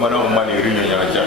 gamana mali riño ñaja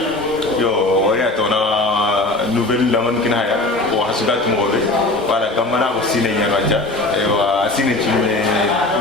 yo waya to na nouvelle laman kin haya o hasudat mo be wala gamana ko sine ñaja e wa sine ci me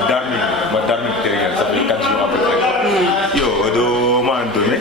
darmi terien ça fait 4 jours à peu près yo do ma ndome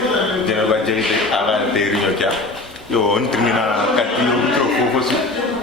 dina ba jeli ala de riño kya yo on termina 4 jours ko fofu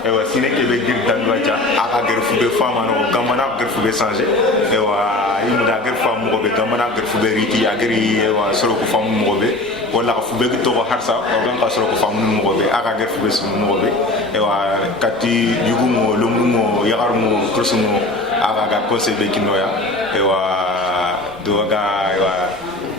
e wa sine ke be gir dan wacha aka ger fu be fama no gamana ger fu be changer e wa yimu da ger fam mo be gamana ger fu be riti agri e wa solo ko fam mo be wala fu be to ko harsa o gan ka solo ko fam mo be aka ger fu be mo be e wa kati yugumo lomumo yagarmo krosumo aka ga conseil be kinoya e wa do ga e wa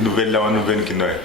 nouvelle kinoya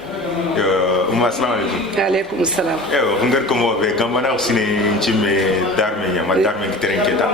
assalamu alaikum assalam ngar ko mo be gamana usine cimme darme nya ma darme ki terenketa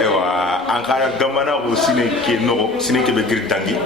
ewa ankara gamana usine ke no sine ke be gir dangi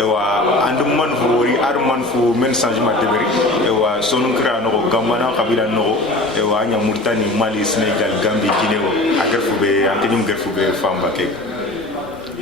ewa andum man fu wori ar man fu men changement de beri ewa sonu kra no gamana kabila no ewa nya murtani mali senegal gambi kineo agar fu be antenyum gar fu be famba ke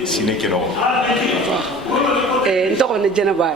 sine ke no ntogo ne janaba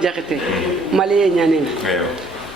jaxete malien ñanen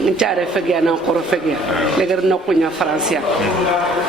ntaare fege na qoro fege legar no kunya francia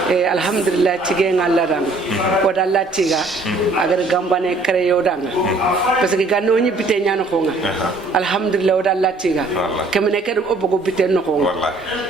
alhamdulillah tige ngalla dan ko dalla tiga agar gambane kreyo dan parce que ganno ni bite nyano ko nga alhamdulillah o dalla tiga kemene ke o bogo bite no ko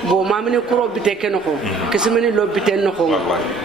bo mamini kuro bite ke no ko kesemene lo bite no ko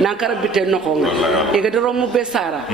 nan kara bite no ko nga e ga do mu be sara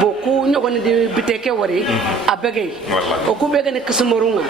bo ku nyogo ni bite ke wari abege o ku be ga ne kesumorunga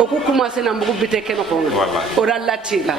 o ku commencer na mbugo bite ke no ko nga o dalla tiga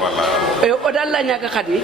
o dalla nyaga khadi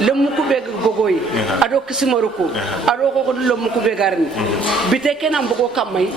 lemu ku be gogoyi ado kisimaruko ado ko lemu ku be garni bite kenam bugo kamay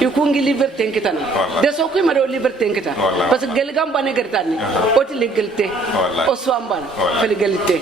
iku ngi liberté kitana de so ko mado liberté kita parce que gel gamba ne gertani o ti legalite o swambal fa legalite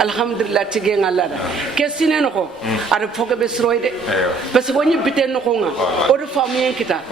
alhamdulillah tige ngalla da kesine no ko ado foga be sroide parce que woni bite no ko nga o do famien kita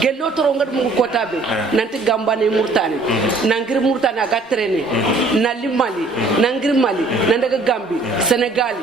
gelo toro ngad mu ko tabe nanti gamba ne murtani nangir murtani aga traîner na limali nangir mali nandaga gambi senegal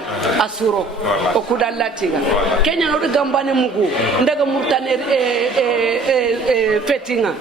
asuro o kuda latiga kenya no de gambane mugu ndaga murtane fetinga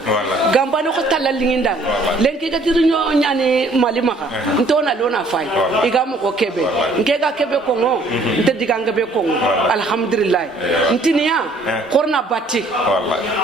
gambane ko talalinginda lenki ga tirinyo nyani mali maka ntona lona fay igamo ko kebe nkega kebe ko ngo ntediga ngabe ko ngo alhamdulillah ntiniya korna batti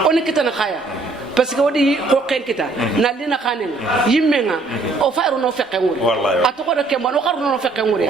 on kitana khaya parce que wodi ko kenkita nalina khanen yimmenga o fayru no fekke ngure atoko de kemba no xaru no fekke ngure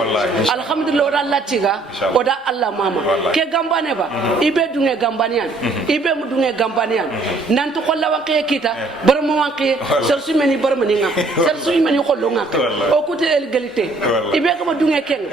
alhamdulillah da latiga o da allah mama ke gambane ba ibe dunge gambanian ibe mu dunge gambanian nan to ko lawa ke kita bar mo wanke ser su meni bar mani nga ser su meni ko lo nga o ko te égalité ibe ko ma dunge ken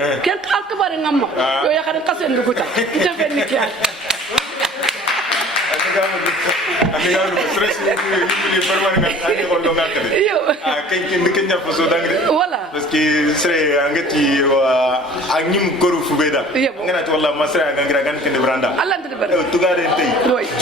akbar ngamma yo yakare kasen duguta te fenni ki amiga no stress ni permanent ani ko lo ngakade ken kenya faso dangre voilà parce que sere angati wa agnim koru fubeda ngana to wallahi masra gangra gan ken de branda allah de bar tugade tay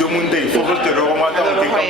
jomun tay fofo te ro ma ta ko kam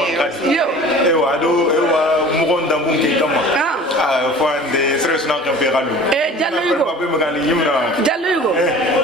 e wa do e wa mu gonda mbum ke kama fande stress na kan pe galu jallo yugo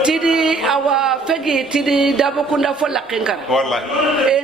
tidi awa fegi tidi dabo kunda fo lakinkar wallahi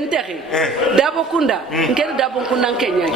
ndexi dabo kunda ngere dabo kunda kenya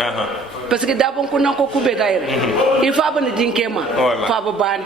parce que dabo kunda ko kube gaire il faut abani dinkema fa ba bani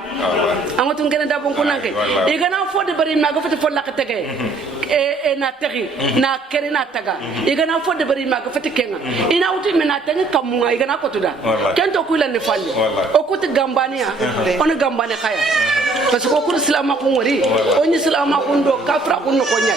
angotu ngere dabo kunda ke igana fo de bari maga fati fo lakatege e na tegi na kere na taga igana fo de bari maga fati kenga ina uti mena tegi kamunga igana ko tuda kento kula ne falle o kuti gambania on gambane khaya parce que ko islam ko ngori on islam ko ndo kafra ko no ko nya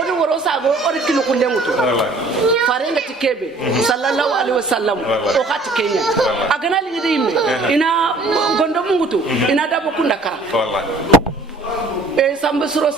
on woro sago o kilo ko lenguto farenga tikebe sallallahu alaihi wasallam o khati kenya agana li dimme ina gondo mungutu ina dabo kunda ka samba suro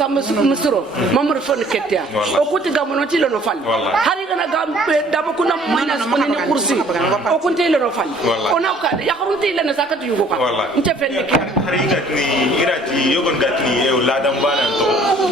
mamur fon ketia o kuti gamono ti lono fal hari gana gambe dabo kuna moyna ni kursi o kunti lono fal ona ka ya kharunti lana sakatu yugo ka nte fenni ke hari gatni irati yogon gatni e ladam bana to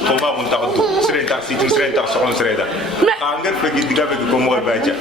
ko ba mun taqaddu sirenta sitin sirenta sohon sireda ngar fegi digabe ko mo baja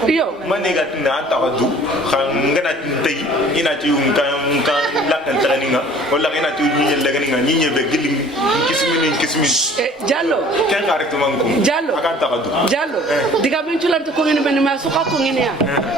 man ne gatni na taqaddu ngana tay ina ti kan lakan traninga wala ina ti ni laganinga ni be giling kismin Diallo ken xarit man ko Diallo aka taxadu Diallo diga ben tulante ko ngene ben ma suka ko ngene ya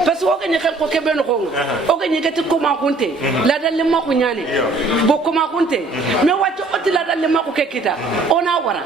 parce que o ganye kan ko kebe no ko o ganye gati ko ma kunte la dalle ma ko nyane bo ko ma kunte me wacce oti la dalle ma ko kekita ona wara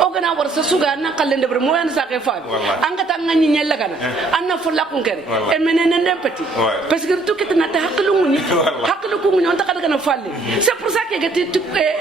o gana war sa suga nan kalle de mo yan sa ke fa an ga tan ngani nyella kana an na fulla kun kere e menene ndem petit parce que tout kitna ta haklu muni haklu ko muni on ta kada kana falle c'est pour ça que gati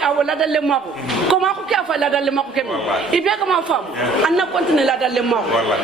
awala dalle ma ko ma ko ka fa la dalle ma ko kebe ibe ga ma fam an na continue la dalle ma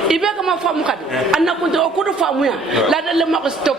ibe ga ma fam kadi an na continue o ko do famu ya la dalle ma ko stop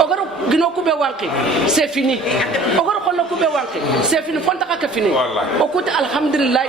o garo gino ko be wanki c'est fini o garo ko ko be wanki c'est fini fonta ka fini o ko alhamdulillah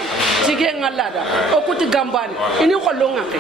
tige ngalada o ko gambani ini ko lo ngake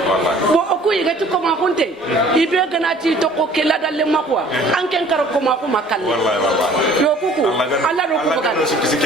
bo o ko yiga ti ko ma kunte ibe ga na ti to ko ke la dalle ma ko an ken karo ko ma ko makal yo kuku Allah ro ko bagal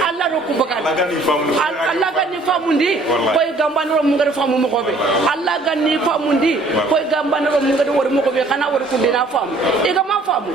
Allah ro ko bagal Allah ga ni famundi ko gambani ro mu ngare famu mo ko be Allah ga ni famundi ko gambani ro mu ngare wor mo ko be kana wor ko dina famu e ga ma famu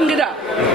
ngida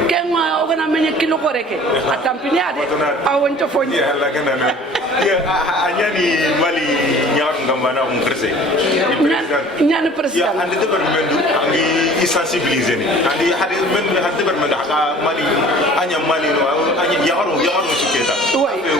ken ma o gana menye kilo ko reke atampini ade awon to fonni Allah ga na ya anyani mali nyaar ngambana ko krese nyane president ande de ber mendu angi sensibiliser ni ande hade mendu hade ber mendu aka mali anya mali no anya yaro siketa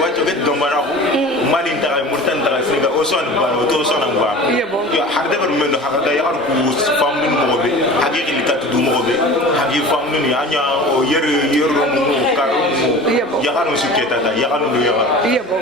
wacho get gambana ko mali ta murtan ta singa o son ba o to son ba ya hade ber mendu haka yaro ko famu mo be hagi likatu du mo be hagi famu ni anya o yer mo karo mo yaro siketa ta yaro no yaro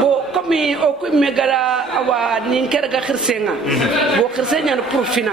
bo comme o ko megara awa nin kerga khirsenga bo khirsenga no profina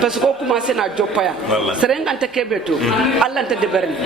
parce que ko commencer na jopaya serenga ante kebeto Allah ante de berni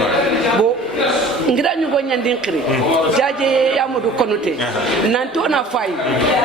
bo ngira ñu go ñandin khiri jaaje yamudu konote nanto na fay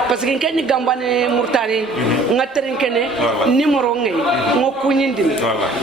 parce que ken gambane murtani ngaterin kene numéro ngay ngo kuñindi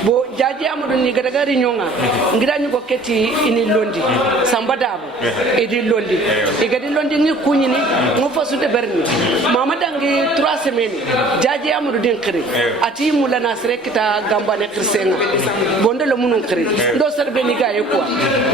bo jaaje yamudu ni gadaga riñonga ngira ñu go keti ini londi samba dabo edi londi igadi londi ni kuñini ngo fasu de berni mama dangi 3 semaines jaaje yamudu din khiri ati mulana sere kita gambane khirsenga bondo lo munun khiri ndo serbe ni gaye quoi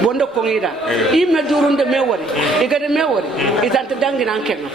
bondo ko ngira imme durunde mewori igade mewori itante dangi nan kenga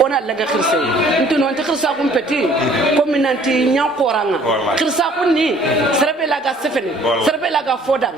ona laga khirse ntu non te khirsa kum peti kominanti nyankoranga khirsa kun ni serbe laga sefene serbe laga fodan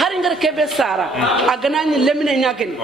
har ngar kebe sara aganani lemine nyageni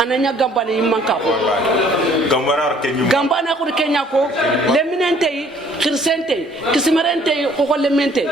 ananya gambane yimanka gambana ko kenya ko leminente khirsente kismerente ko lemente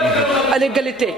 ale galite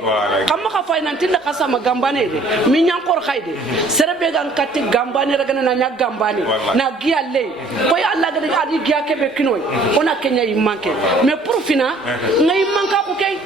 amma ka faynanti la kasama gambane de mi nyankor khayde serbe gan katti gambane ragana na nyak gambane na gialle ko ya Allah gadi adi giya kebe kinoy ona kenya yimanke mais pour fina ngay manka ko kay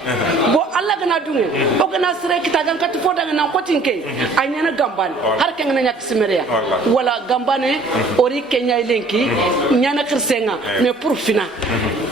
bo Allah gana dunge o gana sere kita gan katti foda na ko tinke anyana gambane har kenga na nyak simeria wala gambane ori kenya lenki nyana khirsenga mais pour fina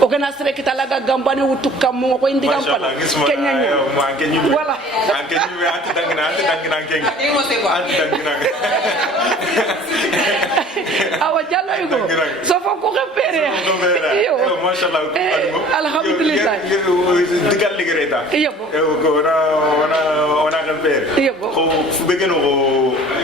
o gana sere kita laga gambane wutu kam mo ko indi gampana kenya ni wala anke ni ati dangina kenga ati dangina awa jallo yugo so fo ko repere yo mashallah alhamdulillah digal ligreta yo ko ona repere ko fu begeno ko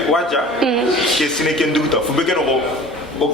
waja ke sine ken duta fu begeno ko o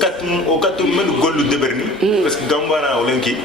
katum men gollu deberni parce que gambana olenki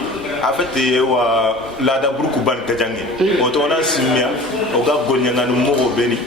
en fait wa lada bruku ban kajange o to na simia o ga golnya nganu mogo beni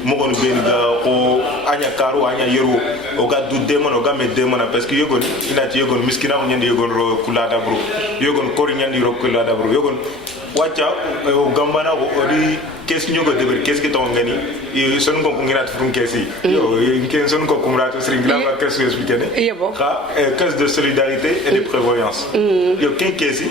ga ko anya karo anya yero o ga du demon o ga me demon parce que yegon inati yegon miskina o nyande yegon ro kulada bru yegon kori nyandi ro kulada bru yegon wacha o gambana o di qu'est-ce que deber qu'est-ce que ton ngani e son ko ngirat fun kesi yo ken son ko kumrato sringla ma qu'est-ce que expliquer ha caisse de solidarité et de prévoyance yo ken kesi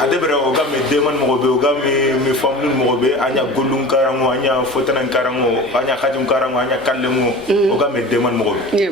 adebra o gamme demon mo be o gamme mi famlu mo be anya golun karango anya fotanan karango anya khajum karango anya kallemo o gamme demon mo be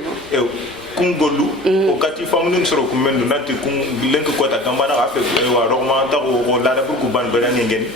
kungolu o kati famnu soro kumendu nati kun lenk kota gambana afe wa rogma ta ko la da ku ban bana ngeni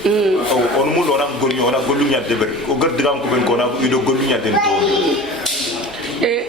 o on mu lona golnyo na golunya deber o gar digam ko ben ko na ido golunya den to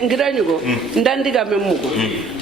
ngira nyugo ndandiga memugo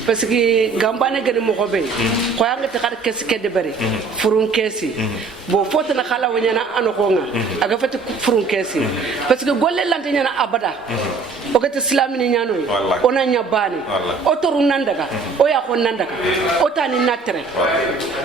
parce que gambane gane mo ko be ko yanga ta kar kesi kedde bare furun kesi bo fota na kala wonyana anoko nga aga fati furun kesi parce que golle lante nyana abada o kete islamini nyano ona nyabani o toru nandaga o ya ko nandaga o tani natre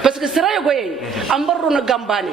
parce que sera yo goyen ambarro no gambane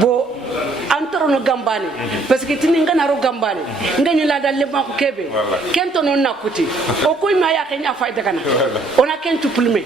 bo antoro no gambane parce que tini ngana ro gambane ngani la dal le ma ko kebe kento non nakuti o koy ma ya kenya fayda kana ona kentu pulme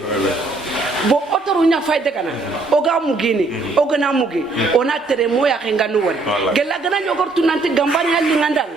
bo otoru nya fayda kana o ga mugini o gana mugi ona tere mo ya kenga no won gella gana nyogortu nanti gambane halli ngandal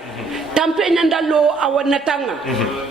tampe nyandalo awana tanga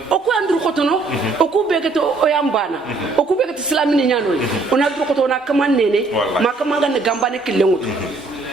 o ko andur khotono o ko begeto o yambana o ko begeto islamini nyano ona dur khoto na kamanene makamanga ne gambane killengutu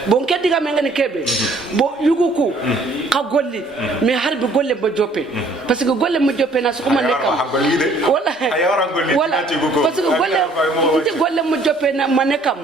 bon keddi ga mengani kebe bo yuguku ka golli mais harbi golle ba joppe parce que golle mo joppe na sukuma nekam wala parce que golle mo joppe na manekam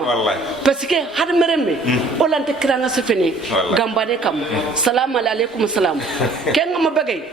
parce que har merembe olante kranga sefene gambane kam salam alaykum salam kenga ma bagay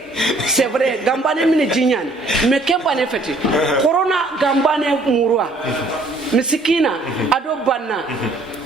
c'est vrai gambane mini jinyan mais kembane feti corona gambane murwa misikina ado banna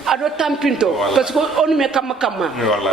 ado tampinto parce que on me kama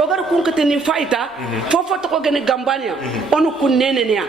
o gar kun kateni faita fofo to ko gene gambania on kun nene niya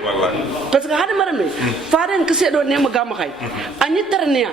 parce que hade marame faren kese do nema gam khay ani tarniya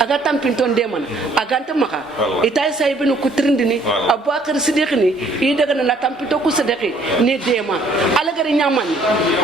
aga tampinto ndemana aga tamaka itay say binu ku trindini abubakar sidiqni i daga na tampinto ku sidiqi ne dema ala gari nyaman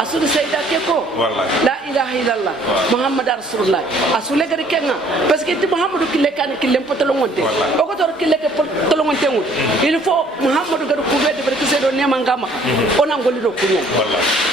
asudu sayda keko la ilaha illallah muhammad rasulullah asule gari kenga parce que ti muhammadu kille kan kille potolo ngonte o ko tor kille ke potolo ngonte ngut il faut muhammadu gadu ku bedde barke sedo nema ngama ona ngoli do kunya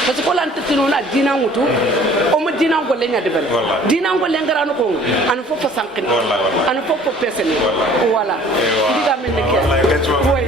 parce que lan tetino na dina ngutu o mo dina ngolle nya de bari dina ngolle ngarano ko an fofo sankini an fofo pesene voilà diga men ne ke oui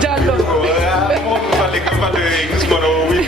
jallo fallait que pas de excusez-moi oui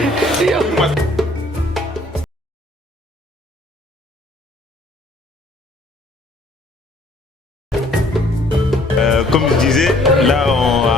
comme je disais, là,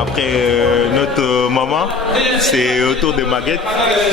après notre maman, c'est autour de Maguette,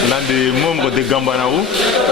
l'un des membres de Gambanaou.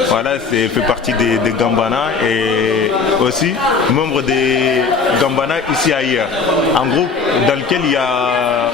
Voilà, c'est fait partie des Gambana et aussi membre des Gambana ici ailleurs. Un groupe dans lequel il y a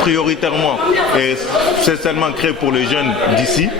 prioritairement, et c'est seulement créé pour les jeunes d'ici,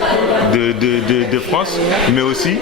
de France, mais aussi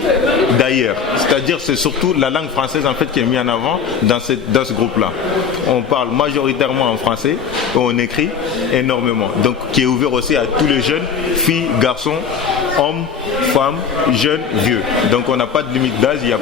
d'ailleurs. C'est-à-dire c'est surtout la langue française en fait qui est mise en avant dans ce groupe-là. On parle majoritairement en français, on écrit énormément. Donc qui est ouvert aussi à tous les jeunes, filles, garçons, hommes, femmes, jeunes, vieux. Donc on n'a pas de limite d'âge, il n'y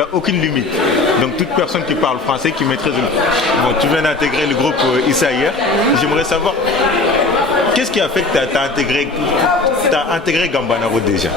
a aucune limite. Donc toute personne qui parle français, qui maîtrise bon, tu viens d'intégrer le groupe Issaïr. J'aimerais savoir qu'est-ce qui a fait que tu as intégré Gambanaou déjà?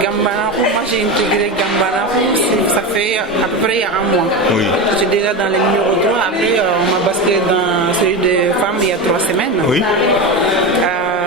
Gambanaou, moi j'ai intégré Gambanaou, ça fait à peu près un mois. Oui. J'étais déjà dans le numéro 3, après on m'a basculé dans celui de femmes il y a 3 semaines. Oui.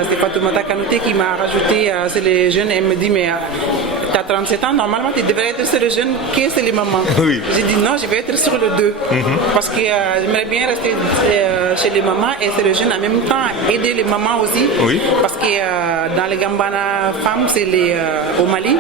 C'est Fatoumata Kanouté qui m'a rajouté, c'est les jeunes, elle me dit mais tu as 37 ans, normalement tu devrais être sur le jeune qui c'est les mamans. Oui. J'ai dit non, je vais être sur le 2 parce que j'aimerais bien rester chez les mamans et c'est le jeune en même temps aider les mamans aussi. Oui. Parce que dans les Gambana femmes, c'est au Mali,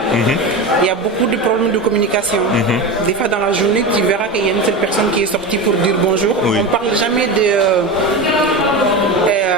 il y a beaucoup de problèmes de communication. Des fois dans la journée, tu verras qu'il y a une seule personne qui est sortie pour dire bonjour. Oui. On ne parle jamais de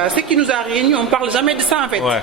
ce qui nous a réunis, on ne parle jamais de ça en fait. Ouais.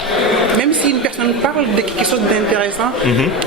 Même si une personne parle de quelque chose d'intéressant,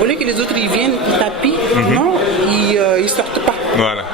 au lieu que les autres ils viennent, ils tapent, non, ils sortent pas. Voilà.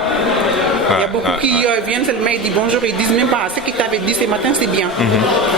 Il y a beaucoup qui viennent seulement, ils disent bonjour, ils disent même pas ce que tu avais dit ce matin, c'est bien.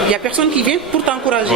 Il y a personne qui vient pour t'encourager.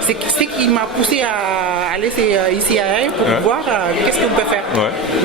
C'est ce qui m'a poussé à aller ici à Aïe pour voir qu'est-ce qu'on peut faire.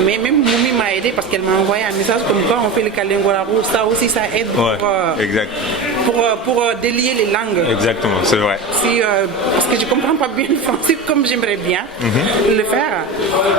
Mais même Moumi m'a aidé parce qu'elle m'a envoyé un message comme quoi on fait le Kalengwararou, ça aussi ça aide pour délier les langues. Exactement, c'est vrai. Parce que je comprends pas bien le français comme j'aimerais bien le faire.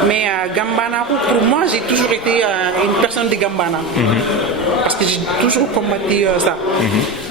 Mais Gambanaru, pour moi, j'ai toujours été une personne de Gambana. Parce que j'ai toujours combattu ça.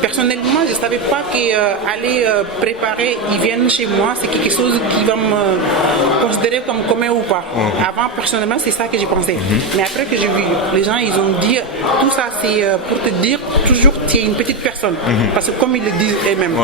Personnellement, je ne savais pas qu'aller préparer, ils viennent chez moi, c'est quelque chose qui va me considérer comme commun ou pas. Avant, personnellement, c'est ça que j'ai pensé. Mais après que j'ai vu, les gens, ils ont dit, tout ça, c'est pour te dire, toujours, tu es une petite personne. Parce que comme ils le disent eux-mêmes,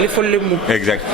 les folles le mot. Exact.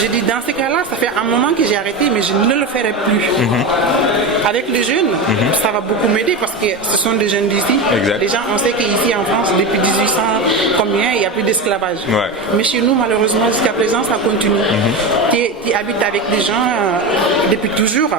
J'ai dit, dans ces cas-là, ça fait un moment que j'ai arrêté, mais je ne le ferai plus. Avec les jeunes, ça va beaucoup m'aider parce que ce sont des jeunes d'ici. Les gens, on sait qu'ici en France, depuis 1800, combien, il n'y a plus d'esclavage. Mais chez nous, malheureusement, jusqu'à présent, ça continue. Tu habites avec des gens depuis toujours,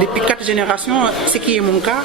depuis 4 générations, ce qui est mon cas.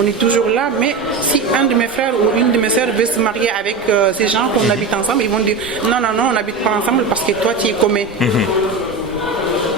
On est toujours là, mais si un de mes frères ou une de mes sœurs veut se marier avec ces gens qu'on habite ensemble, ils vont dire non, on n'habite pas ensemble parce que toi, tu es commun.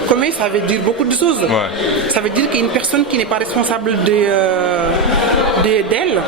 Commun, ça veut dire beaucoup de choses. Ça veut dire qu'une personne qui n'est pas responsable d'elle,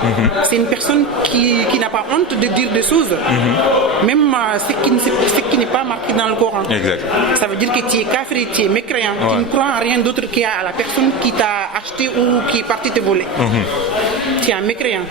c'est une personne qui n'a pas honte de dire des choses. Même ce qui n'est pas marqué dans le Coran. Ça veut dire que tu es kafir, tu es mécréant. Tu ne crois en rien d'autre qu'à la personne qui t'a acheté ou qui est partie te voler. Tu es un mécréant.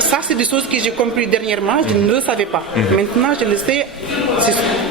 Ça, c'est des choses que j'ai compris dernièrement, je ne le savais pas. Maintenant, je le sais.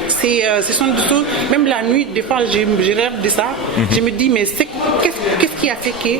Ce sont des choses, même la nuit, des fois, je rêve de ça. Je me dis, mais qu'est-ce qui a fait que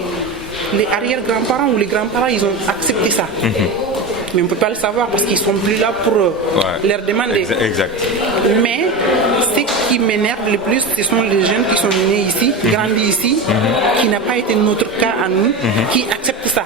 les arrière-grands-parents ou les grands-parents, ils ont accepté ça? Mais on ne peut pas le savoir parce qu'ils ne sont plus là pour leur demander. Mais ce qui m'énerve le plus, ce sont les jeunes qui sont nés ici, grandis ici, qui n'a pas été notre cas à nous, qui acceptent ça.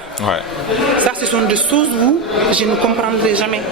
Ça, ce sont des choses où je ne comprendrai jamais.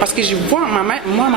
Parce que je vois ma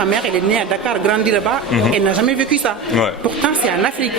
mère, elle est née à Dakar, grandie là-bas, elle n'a jamais vécu ça. Pourtant, c'est en Afrique.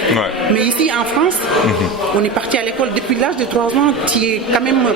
Mais ici, en France, on est parti à l'école depuis l'âge de 3 ans, qui est quand même,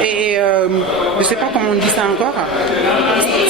je ne sais pas comment on dit ça encore,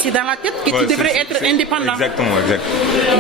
c'est dans la tête que tu devrais être indépendant.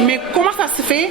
Mais comment ça se fait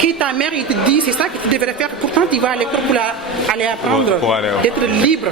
que ta mère il te dit c'est ça que tu devrais faire, pourtant tu vas à l'école pour aller apprendre d'être libre,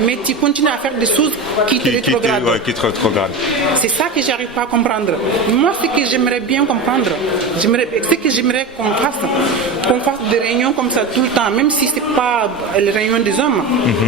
mais tu continues à faire des choses qui te rétrogradent. C'est ça que j'arrive pas à comprendre. Moi, ce que j'aimerais bien comprendre, ce que j'aimerais qu'on fasse des réunions comme ça tout le temps, même si c'est pas les réunions des hommes,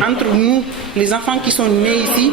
entre nous, les enfants qui sont nés ici,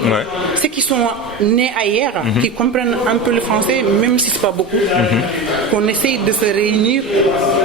ceux qui sont nés ailleurs, qui comprennent un peu le français, même si c'est pas beaucoup, qu'on essaye de se réunir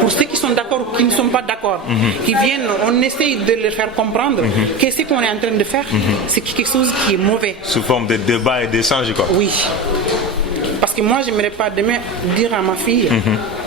pour ceux qui sont d'accord ou qui ne sont pas d'accord, qui viennent, on essaye de leur faire comprendre que ce qu'on est en train de faire, c'est quelque chose qui est mauvais. Sous forme de débat et d'échange, quoi. Oui. Parce que moi, j'aimerais pas demain dire à ma fille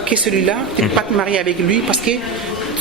que celui-là, tu ne peux pas te marier avec lui parce que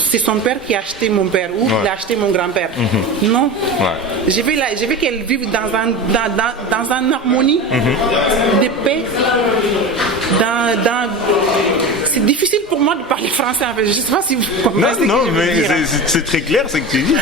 c'est son père qui a acheté mon père ou qui a acheté mon grand-père. Non. Je veux qu'elle vive dans une harmonie de paix. C'est difficile pour moi de parler français. En fait. Je ne sais pas si vous comprenez. Non, mais c'est très clair ce que tu dis.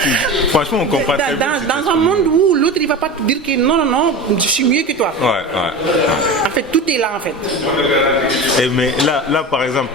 Franchement, on comprend très bien. Dans un monde où l'autre il ne va pas te dire que non, je suis mieux que toi. En fait, tout est là en fait. Mais là, par exemple,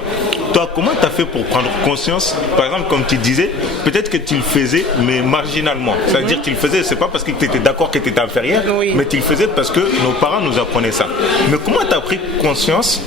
toi, comment tu as fait pour prendre conscience, par exemple, comme tu disais, peut-être que tu le faisais, mais marginalement. C'est-à-dire que tu le faisais, c'est pas parce que tu étais d'accord que tu étais inférieur, mais tu le faisais parce que nos parents nous apprenaient ça. Mais comment tu as pris conscience?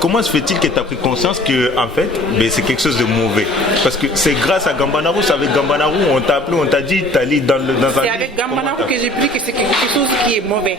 Comment se fait-il que tu as pris conscience que en fait c'est quelque chose de mauvais? Parce que c'est grâce à Gambanaru, c'est avec Gambanaru, on t'a appelé, on t'a dit, tu allé dans un... C'est avec Gambanaru que j'ai pris que c'est quelque chose qui est mauvais.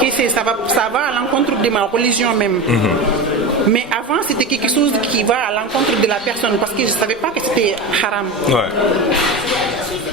Que ça va à l'encontre de ma religion même. Mais avant, c'était quelque chose qui va à l'encontre de la personne parce que je ne savais pas que c'était haram.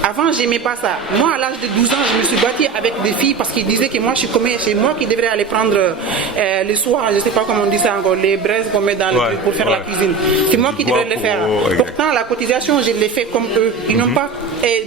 Avant, je n'aimais pas ça. Moi, à l'âge de 12 ans, je me suis battue avec des filles parce qu'ils disaient que moi, je suis commis. C'est moi qui devrais aller prendre les soirs, je ne sais pas comment on dit ça encore, les braises qu'on met dans le truc pour faire la cuisine. C'est moi qui devrais le faire. Pourtant, la cotisation, je l'ai fait comme eux. Ils n'ont pas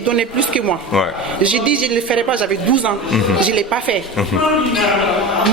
donné plus que moi. J'ai dit, je ne le ferai pas, j'avais 12 ans. Je ne l'ai pas fait.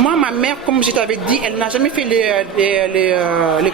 Moi, ma mère, comme je t'avais dit, elle n'a jamais fait les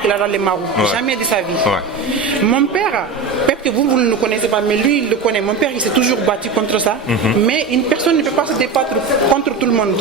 Clara, les Marou. Jamais de sa vie. Mon père, peut-être que vous ne le connaissez pas, mais lui, il le connaît. Mon père, il s'est toujours battu contre ça. Mais une personne ne peut pas se débattre contre tout le monde.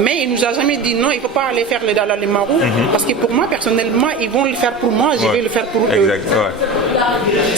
Mais il nous a jamais dit non, il ne faut pas aller faire les Dalal, les Marou. Parce que pour moi, personnellement, ils vont le faire pour moi, je vais le faire pour eux.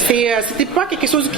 C'était pas quelque chose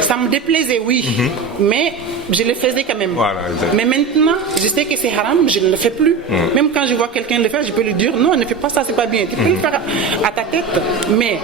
ça me déplaisait, oui. Mais je le faisais quand même. Voilà, mais maintenant, je sais que c'est haram, je ne le fais plus. Même quand je vois quelqu'un le faire, je peux lui dire non, ne fais pas ça, c'est pas bien. Tu peux le faire à ta tête, mais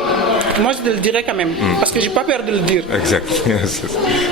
moi je te le dirai quand même, parce que j'ai pas peur de le dire. Exact.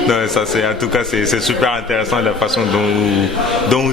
Non, ça c'est en tout cas c'est super intéressant la façon dont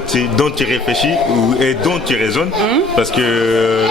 tu réfléchis et dont tu raisonnes, parce que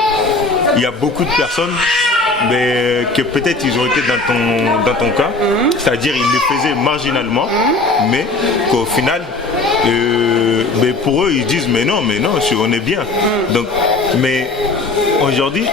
il y a beaucoup de personnes mais que peut-être ils ont été dans ton cas, c'est-à-dire ils le faisaient marginalement, mais qu'au final mais pour eux ils disent mais non on est bien. Donc mais aujourd'hui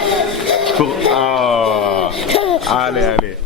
pour allez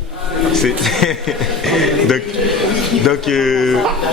donc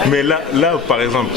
mais là par exemple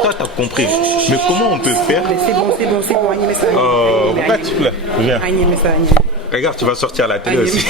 toi t'as compris, mais comment on peut faire? C'est bon, pourquoi tu pleures? Viens. Regarde, tu vas sortir à la télé aussi.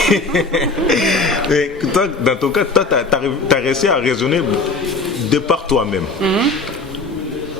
Et toi, dans ton cas, toi, t'as réussi à raisonner de par toi-même.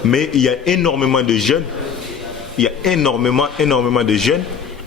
Mais il y a énormément de jeunes,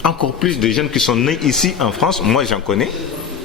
encore plus de jeunes qui sont nés ici en France. Moi, j'en connais,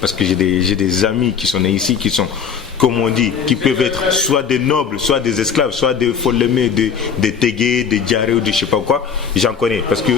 parce que j'ai des amis qui sont nés ici, qui sont, comme on dit, qui peuvent être soit des nobles, soit des esclaves, soit des follemés, des tégués, des diarrhées ou de je sais pas quoi. J'en connais parce que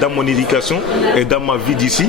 dans mon éducation et dans ma vie d'ici,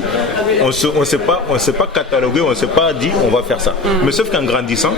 on s'est pas catalogué, on s'est pas dit on va faire ça. Mais sauf qu'en grandissant,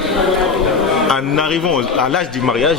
en arrivant à l'âge du mariage,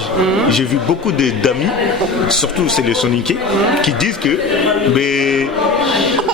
j'ai vu beaucoup d'amis, surtout c'est les soniqués, qui disent que mais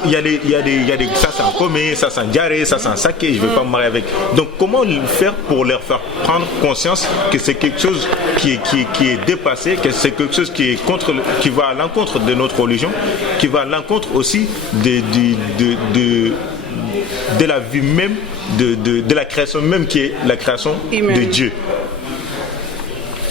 il y a des ça c'est un commun, ça c'est un diarrhée, ça c'est un saké, je ne veux pas me marier avec. Donc comment faire pour leur faire prendre conscience que c'est quelque chose qui est dépassé, que c'est quelque chose qui va à l'encontre de notre religion, qui va à l'encontre aussi de la vie même, de la création même qui est la création de Dieu.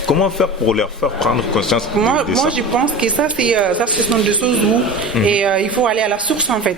Comment faire pour leur faire prendre conscience de ça? Moi, je pense que ça, ce sont des choses où il faut aller à la source, en fait.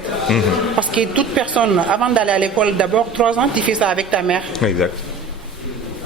Parce que toute personne, avant d'aller à l'école, d'abord 3 ans, tu fais ça avec ta mère. Exact.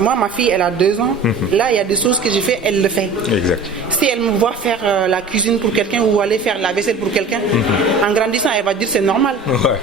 Moi, ma fille, elle a 2 ans. Là, il y a des choses que j'ai fait, elle le fait. Exact. Si elle me voit faire la cuisine pour quelqu'un ou aller faire la vaisselle pour quelqu'un, en grandissant, elle va dire c'est normal. Ouais.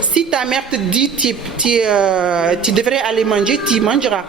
Si ta mère te dit tu devrais aller manger, tu mangeras.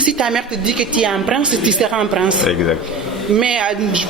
Si ta mère te dit que tu es un prince, tu seras un prince. Exact. Mais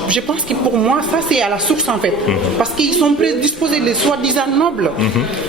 je pense que pour moi, ça c'est à la source en fait. Parce qu'ils sont prédisposés, les soi-disant nobles.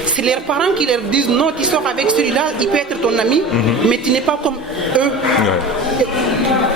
C'est leurs parents qui leur disent non, tu sors avec celui-là, il peut être ton ami, mais tu n'es pas comme eux.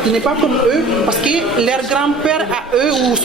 Tu n'es pas comme eux parce que leur grand-père à eux ou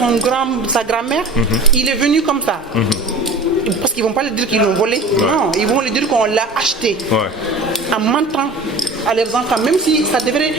sa grand-mère, il est venu comme ça. Parce qu'ils ne vont pas lui dire qu'ils l'ont volé. Non, ils vont lui dire qu'on l'a acheté. En mentant à leurs enfants, même si ça devrait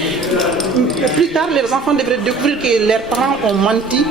plus tard leurs enfants devraient découvrir que leurs parents ont menti,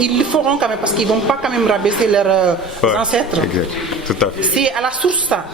ils le feront quand même parce qu'ils ne vont pas quand même rabaisser leurs ancêtres. Exact. Tout à fait. C'est à la source ça.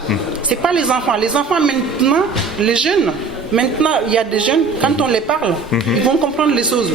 C'est pas les enfants. Les enfants maintenant, les jeunes, maintenant il y a des jeunes, quand on les parle, ils vont comprendre les choses.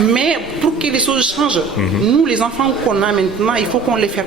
Mais pour que les choses changent, nous les enfants qu'on a maintenant, il faut qu'on les fait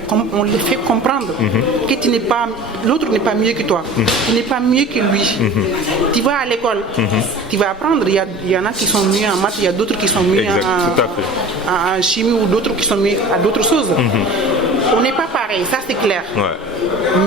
comprendre que tu n'es pas, l'autre n'est pas mieux que toi, tu n'es pas mieux que lui. Tu vas à l'école, tu vas apprendre. Il y en a qui sont mieux en maths, il y a d'autres qui sont mieux en chimie ou d'autres qui sont mieux à d'autres choses. On n'est pas pareil, ça c'est clair.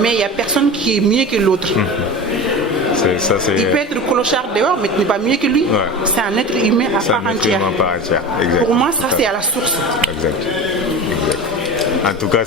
Mais il n'y a personne qui est mieux que l'autre. Il peut être clochard dehors, mais tu n'es pas mieux que lui. C'est un être humain à part entière. Pour moi, ça c'est à la source. Exact. En tout cas,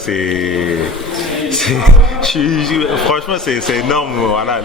franchement, c'est énorme. Voilà,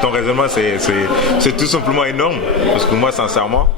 ton raisonnement, c'est tout simplement énorme. Parce que moi, sincèrement,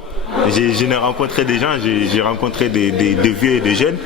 j'ai rencontré des gens, j'ai rencontré des vieux et des jeunes,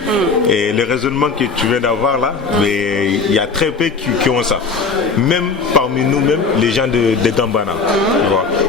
et le raisonnement que tu viens d'avoir là, mais il y a très peu qui ont ça. Même parmi nous-mêmes, les gens de Gambana.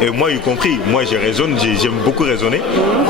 Et moi y compris, moi je raisonne, j'aime beaucoup raisonner,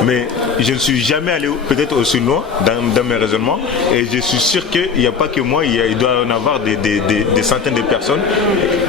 mais je ne suis jamais allé peut-être aussi loin dans mes raisonnements, et je suis sûr qu'il n'y a pas que moi, il doit y en avoir des centaines de personnes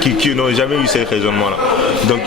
qui n'ont jamais eu ce raisonnement-là. Donc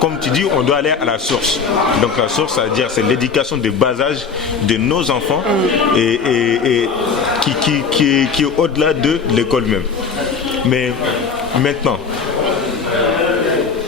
comme tu dis, on doit aller à la source. Donc la source, c'est-à-dire c'est l'éducation de bas âge de nos enfants et qui est au-delà de l'école même. Mais maintenant,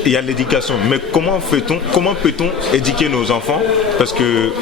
il y a l'éducation. Mais comment peut-on éduquer nos enfants? Parce que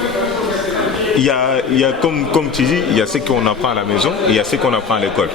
il y a comme tu dis, il y a ce qu'on apprend à la maison et il y a ce qu'on apprend à l'école.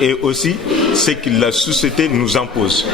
et aussi c'est que la société nous impose.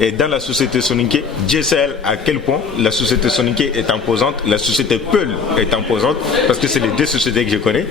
Et dans la société soninké, Dieu sait à quel point la société soninké est imposante, la société Peul est imposante, parce que c'est les deux sociétés que je connais.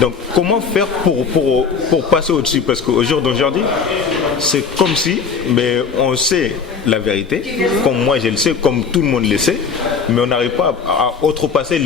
Donc comment faire pour passer au-dessus? Parce qu'au jour d'aujourd'hui, c'est comme si, mais on sait la vérité, comme moi je le sais, comme tout le monde le sait, mais on n'arrive pas à outrepasser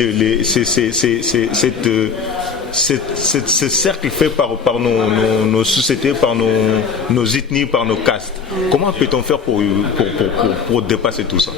ce cercle fait par nos sociétés, par nos ethnies, par nos castes. Comment peut-on faire pour dépasser tout ça?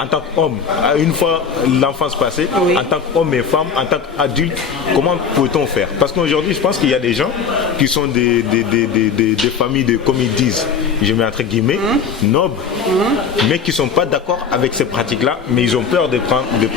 En tant qu'homme, une fois l'enfance passée, en tant qu'homme et femme, en tant qu'adulte, comment peut-on faire? Parce qu'aujourd'hui, je pense qu'il y a des gens qui sont des familles, comme ils disent, je mets entre guillemets, nobles, mais qui ne sont pas d'accord avec ces pratiques-là, mais ils ont peur de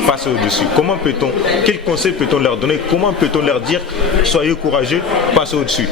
passer au-dessus. Comment peut-on, quel conseil peut-on leur donner? Comment peut-on leur dire, soyez courageux, passez au-dessus?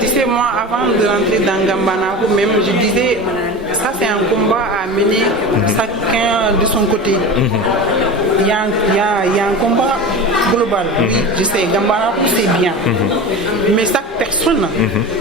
Tu sais, moi, avant de rentrer dans Gambanaro, même, je disais, ça c'est un combat à mener chacun de son côté. Il y a un combat global. Oui, je sais, Gambanaro c'est bien. Mais chaque personne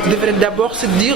devrait d'abord se dire,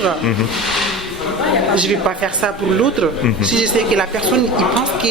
je ne vais pas faire ça pour l'autre. Si je sais que la personne, il pense que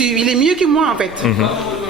il est mieux que moi en fait.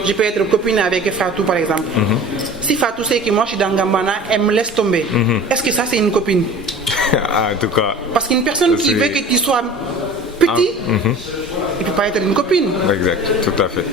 Je peux être copine avec Fatou par exemple. Si Fatou sait que moi je suis dans Gambana, elle me laisse tomber. Est-ce que ça c'est une copine? En tout cas. Parce qu'une personne qui veut que tu sois petit, il ne peut pas être une copine. Exact, tout à fait.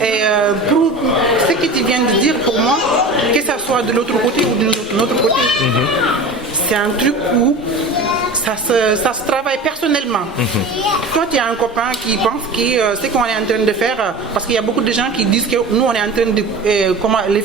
Et pour ce que tu viens de dire, pour moi, que ça soit de l'autre côté ou de notre côté, c'est un truc où ça se travaille personnellement. Toi, tu as un copain qui pense que ce qu'on est en train de faire, parce qu'il y a beaucoup de gens qui disent que nous, on est en train de...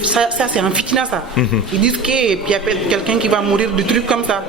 ça c'est un fitina, ça. Ils disent qu'il y a quelqu'un qui va mourir de trucs comme ça.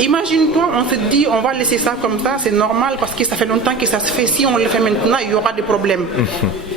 Imagine-toi, on se dit, on va laisser ça comme ça, c'est normal, parce que ça fait longtemps que ça se fait. Si on le fait maintenant, il y aura des problèmes.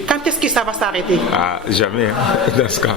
Quand est-ce que ça va s'arrêter? Jamais, dans ce cas.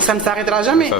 Ça ne s'arrêtera jamais.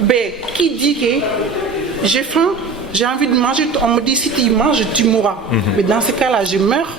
Ben, qui dit que j'ai faim, j'ai envie de manger, on me dit si tu manges, tu mourras. Mais dans ce cas-là, je meurs.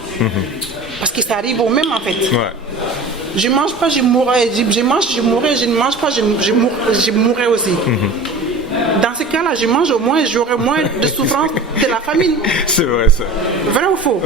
Parce que ça arrive au même en fait. Je mange pas, je mourrai. Je mange, je mourrai. Je ne mange pas, je mourrai aussi. Dans ce cas-là, je mange au moins, j'aurai moins de souffrance de la famine. C'est vrai ça. Vrai ou faux?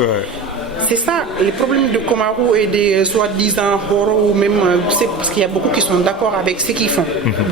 C'est ça, les problèmes de Komarou et des soi-disant Horo, ou même, c'est parce qu'il y a beaucoup qui sont d'accord avec ce qu'ils font,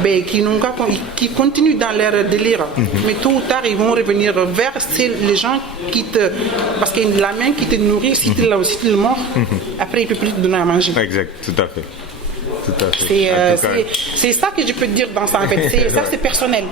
mais qui continuent dans leur délire. Mais tôt ou tard, ils vont revenir vers les gens qui te... Parce que la main qui te nourrit, si tu le mords, après, il ne peut plus te donner à manger. Exact, tout à fait. C'est ça que je peux te dire dans ça en fait. Ça c'est personnel.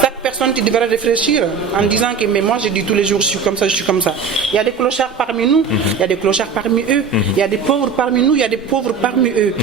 Chaque personne qui devrait réfléchir en disant que mais moi je dis tous les jours je suis comme ça, je suis comme ça. Il y a des clochards parmi nous, il y a des clochards parmi eux, il y a des pauvres parmi nous, il y a des pauvres parmi eux.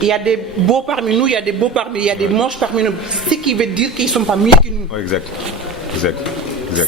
Il y a des beaux parmi nous, il y a des beaux parmi, il y a des moches parmi nous. Ce qui veut dire qu'ils ne sont pas mieux que nous. Exact.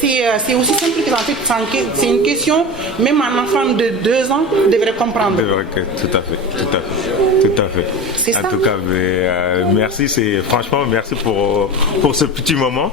C'est aussi simple que en fait, c'est une question, même un enfant de 2 ans devrait comprendre. Tout à fait. C'est ça. En tout cas, merci, franchement, merci pour ce petit moment.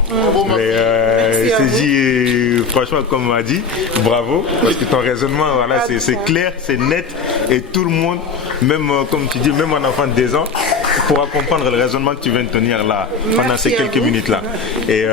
C'est dit, franchement, comme on m'a dit, bravo, parce que ton raisonnement, voilà, c'est clair, c'est net, et tout le monde, même comme tu dis, même un enfant de 2 ans, pourra comprendre le raisonnement que tu viens de tenir là, pendant ces quelques minutes-là. Et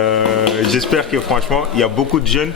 j'espère que franchement, il y a beaucoup de jeunes,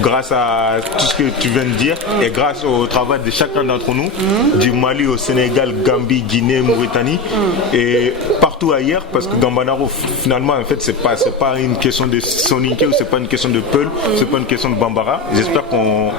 grâce à tout ce que tu viens de dire, et grâce au travail de chacun d'entre nous, du Mali au Sénégal, Gambie, Guinée, Mauritanie, et partout ailleurs, parce que Gambanaro, finalement, en fait, c'est pas une question de Soninké, ou c'est pas une question de Peul, c'est pas une question de Bambara. J'espère qu'on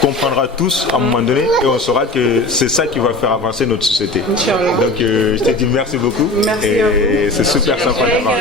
comprendra tous à un moment donné, et on saura que c'est ça qui va faire avancer notre société. Donc, je te dis merci beaucoup. Merci et c'est super sympa d'avoir.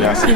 Merci.